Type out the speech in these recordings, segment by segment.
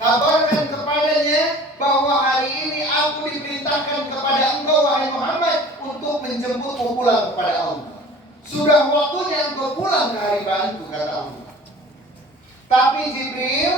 Kabarkan kepadanya bahwa hari ini aku diperintahkan kepada engkau wahai Muhammad untuk menjemputmu pulang kepada Allah. Sudah waktunya engkau pulang ke haribanku, kata Allah. Tapi Jibril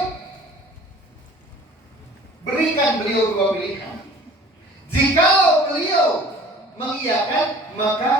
berikan beliau dua pilihan. Jikalau beliau mengiyakan, maka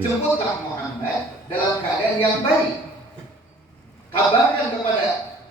jemputlah Muhammad dalam keadaan yang baik. Kabarkan kepada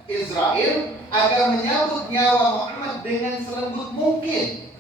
Israel agar menyambut nyawa Muhammad dengan selembut mungkin.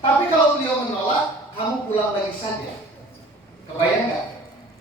Tapi kalau beliau menolak, kamu pulang lagi saja. Kebayang nggak?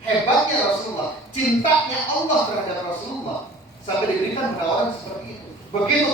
Hebatnya Rasulullah, cintanya Allah terhadap Rasulullah sampai diberikan penawaran seperti itu. Begitu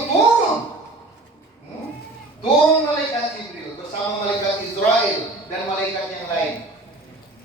turun malaikat Jibril bersama malaikat Israel dan malaikat yang lain.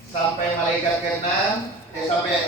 Sampai malaikat ke-6, sampai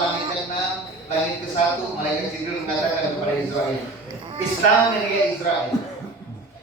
langit ke-6, langit ke-1, malaikat Jibril mengatakan kepada Israel, Islam ya Israel.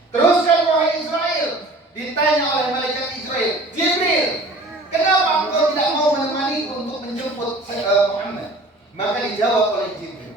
Teruskan wahai Israel. Ditanya oleh malaikat Israel, Jibril, kenapa engkau tidak mau menemani untuk menjemput Muhammad? Maka dijawab oleh Jibril,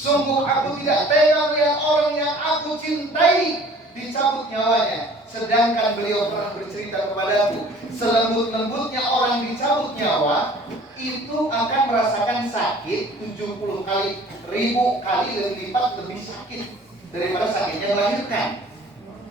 sungguh aku tidak tega melihat orang yang aku cintai dicabut nyawanya. Sedangkan beliau pernah bercerita kepadaku, selembut-lembutnya orang dicabut nyawa itu akan merasakan sakit 70 kali, 1000 kali lebih lipat lebih sakit daripada sakitnya melahirkan.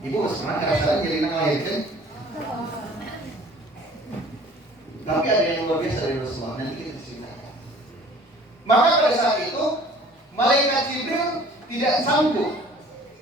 Ibu pernah ngerasain jadi melahirkan? Tapi ada yang luar biasa dari Rasulullah, nanti kita ceritakan. Maka pada saat itu malaikat Jibril tidak sanggup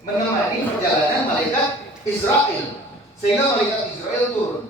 menemani perjalanan malaikat Israel, sehingga malaikat Israel turun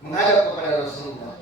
menghadap kepada Rasulullah.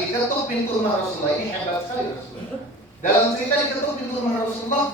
Diketuk pintu rumah Rasulullah. Ini hebat sekali Rasulullah. Dalam cerita diketuk pintu rumah Rasulullah,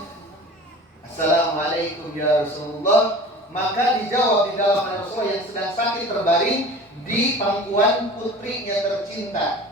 Assalamualaikum ya Rasulullah. Maka dijawab di dalam Rasulullah yang sedang sakit terbaring di pangkuan putrinya tercinta,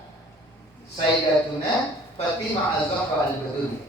Sayyidatuna Fatimah Az-Zahra Al-Batuli.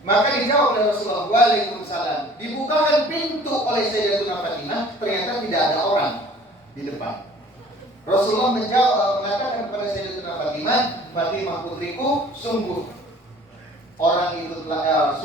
Maka dijawab oleh Rasulullah, Waalaikumsalam. Dibukakan pintu oleh Sayyidatuna Fatimah, ternyata tidak ada orang di depan. Rasulullah mengatakan kepada Sayyidatuna Fatimah, Fatimah putriku, sungguh orang itu telah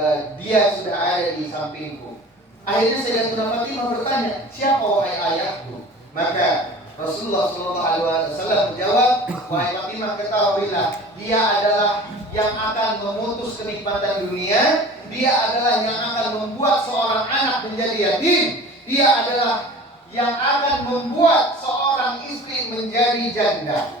dia sudah ada di sampingku. Akhirnya Sayyidatuna Fatimah bertanya, siapa wahai ayahku? Maka Rasulullah SAW menjawab, wahai Fatimah, ketahuilah, dia adalah yang akan memutus kenikmatan dunia. Dia adalah yang akan membuat seorang anak menjadi yatim. Dia adalah yang akan membuat seorang istri menjadi janda.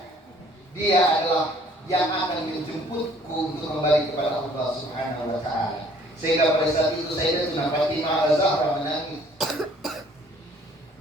Dia adalah yang akan menjemputku untuk kembali kepada Allah Subhanahu wa Ta'ala. Sehingga pada saat itu Sayyidatuna Fatimah Az-Zahra menangis.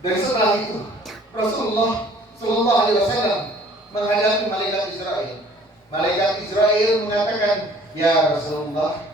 Dan setelah itu Rasulullah Sallallahu Alaihi Wasallam menghadapi malaikat Israel. Malaikat Israel mengatakan, ya Rasulullah,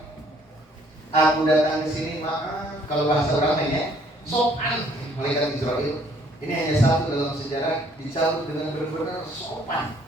aku datang ke sini, maaf kalau bahasa orangnya sopan. Malaikat Israel ini hanya satu dalam sejarah dicabut dengan benar-benar sopan.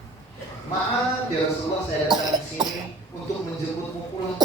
Maaf ya Rasulullah, saya datang ke sini untuk menjemputmu pulang.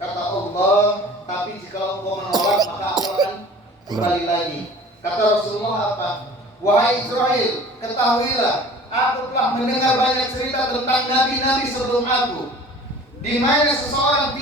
Kata Allah, tapi jika engkau menolak maka aku akan kembali lagi. Kata Rasulullah apa? Wahai Israel, ketahuilah, aku telah mendengar banyak cerita tentang nabi-nabi sebelum aku, di mana seseorang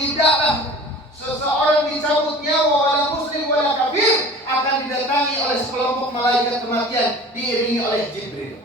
dicabut nyawa wala muslim wala kafir akan didatangi oleh sekelompok malaikat kematian diiringi oleh Jibril.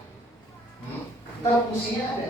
Terpusingnya ada.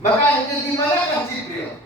Maka akhirnya di manakah Jibril?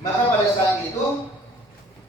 Maka pada saat itu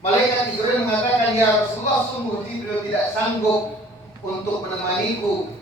malaikat Jibril mengatakan, ya Rasulullah, sungguh Jibril tidak sanggup untuk menemaniku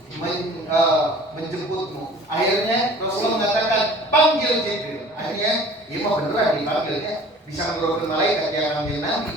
menjemputmu. Akhirnya Rasulullah mengatakan, panggil Jibril. Akhirnya dia mau beneran dipanggilnya, bisa menurunkan malaikat yang panggil Nabi.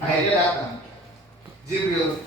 Akhirnya datang Jibril,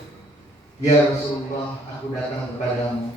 ya Rasulullah, aku datang kepadamu.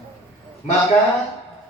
Maka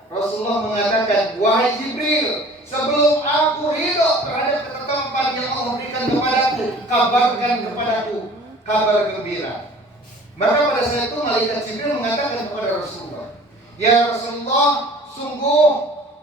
Rasulullah mengatakan, wahai Jibril, sebelum aku ridho terhadap ketetapan yang Allah berikan kepadaku, kabarkan kepadaku kabar gembira. Maka pada saat itu malaikat Jibril mengatakan kepada Rasulullah, ya Rasulullah, sungguh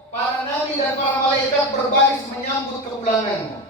para nabi dan para malaikat berbaris menyambut kepulanganmu.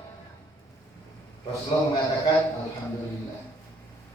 Rasulullah mengatakan, alhamdulillah.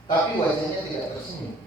Tapi wajahnya tidak tersenyum.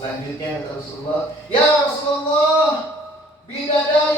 Selanjutnya kata Rasulullah, ya Rasulullah, bidadari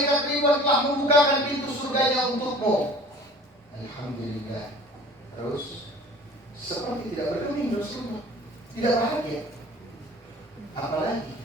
malaikat Ridwan telah membukakan pintu surganya untukmu. Alhamdulillah. Terus seperti tidak bergeming Rasulullah, tidak bahagia. Apalagi,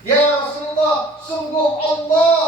ya Rasulullah, sungguh Allah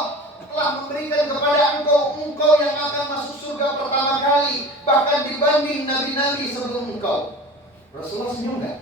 telah memberikan kepada engkau yang akan masuk surga pertama kali, bahkan dibanding nabi-nabi sebelum engkau. Rasulullah senyum nggak?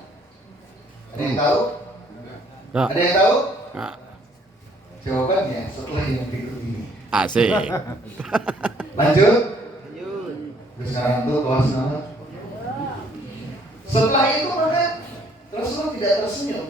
Ada yang tahu? Nggak. Ada yang tahu? Nggak. Jawabannya setelah yang berikut ini. Asik. Lanjut. Terus sekarang tuh kelas nama. Setelah itu maka Rasulullah tidak tersenyum.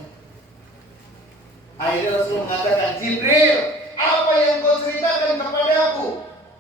Akhirnya Rasulullah mengatakan, Jibril, apa yang kau ceritakan kepadaku,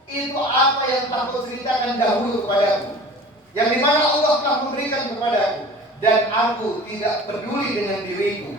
itu apa yang telah kau ceritakan dahulu kepadaku, yang dimana Allah telah memberikan kepadaku, dan aku tidak peduli dengan diriku.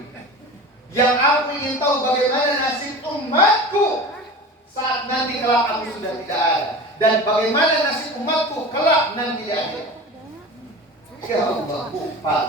Yang aku ingin tahu bagaimana nasib umatku saat nanti kelak aku sudah tidak ada, dan bagaimana nasib umatku kelak nanti di akhir. Ya Allah, Pak,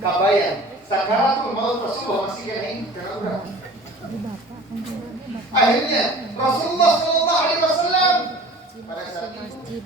kabayan sakaratul maut Rasulullah masih kena ini terang. Akhirnya Rasulullah Shallallahu Alaihi Wasallam pada saat itu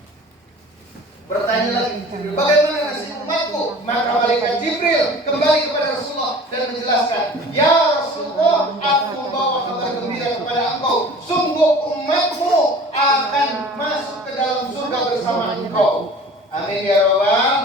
bertanya lagi, bagaimana nasib umatku? Maka malaikat Jibril kembali kepada Rasulullah dan menjelaskan, ya Rasulullah, aku membawa kabar gembira kepada engkau. Sungguh umatmu akan masuk ke dalam surga bersama engkau. Amin ya Rabbal.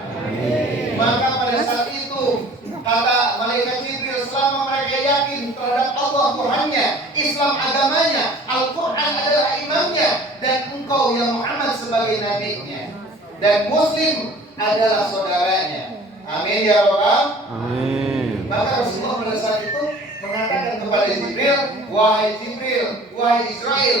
Maka pada saat itu kata malaikat Jibril, selama mereka yakin terhadap Allah Tuhannya, Islam agamanya, Al-Quran adalah imamnya, dan engkau ya Muhammad sebagai nabinya, dan Muslim adalah saudaranya. Amin ya Rabbal. Amin. Maka Rasulullah pada saat itu mengatakan kepada Jibril, wahai Jibril, wahai Israel,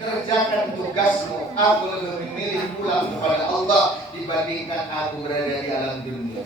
kerjakan tugasmu. Aku lebih memilih pulang kepada Allah dibandingkan aku berada di alam dunia.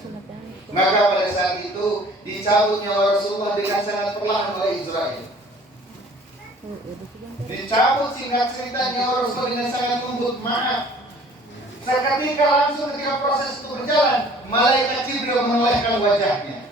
Maka pada saat itu dicabut nyawa Rasulullah dengan sangat perlahan oleh Israel. Dicabut, singkat cerita, nyawa Rasulullah dengan sangat lembut. Maaf. Seketika langsung ketika proses itu berjalan, malaikat Jibril menolehkan wajahnya,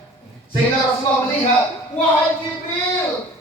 sehingga Rasulullah melihat, wahai Jibril,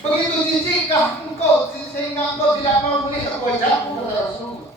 begitu jijikkah engkau sehingga engkau tidak mau melihat wajahku, kata Rasulullah.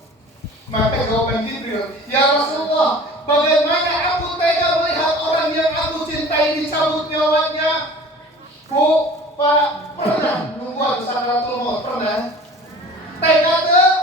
Maka jawaban Jibril, ya Rasulullah, bagaimana aku tega melihat orang yang aku cintai dicabut nyawanya? Bu, Pak, pernah membuat sakaratul maut? Pernah? Tega tuh?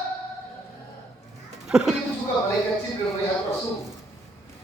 Begitu juga malaikat Jibril melihat Rasul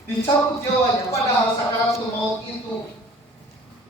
dicabut nyawanya, padahal sakaratul maut itu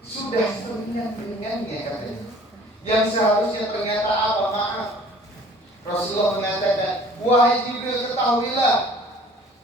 sudah seringan-ringannya katanya. Yang seharusnya ternyata apa? Maaf. Rasulullah mengatakan, wahai Jibril, ketahuilah,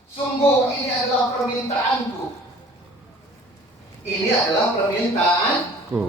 sungguh ini adalah permintaanku. Ini adalah permintaanku.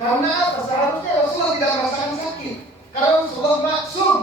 Karena apa? Seharusnya Rasulullah tidak merasakan sakit, karena Rasulullah maksum.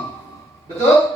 Betul?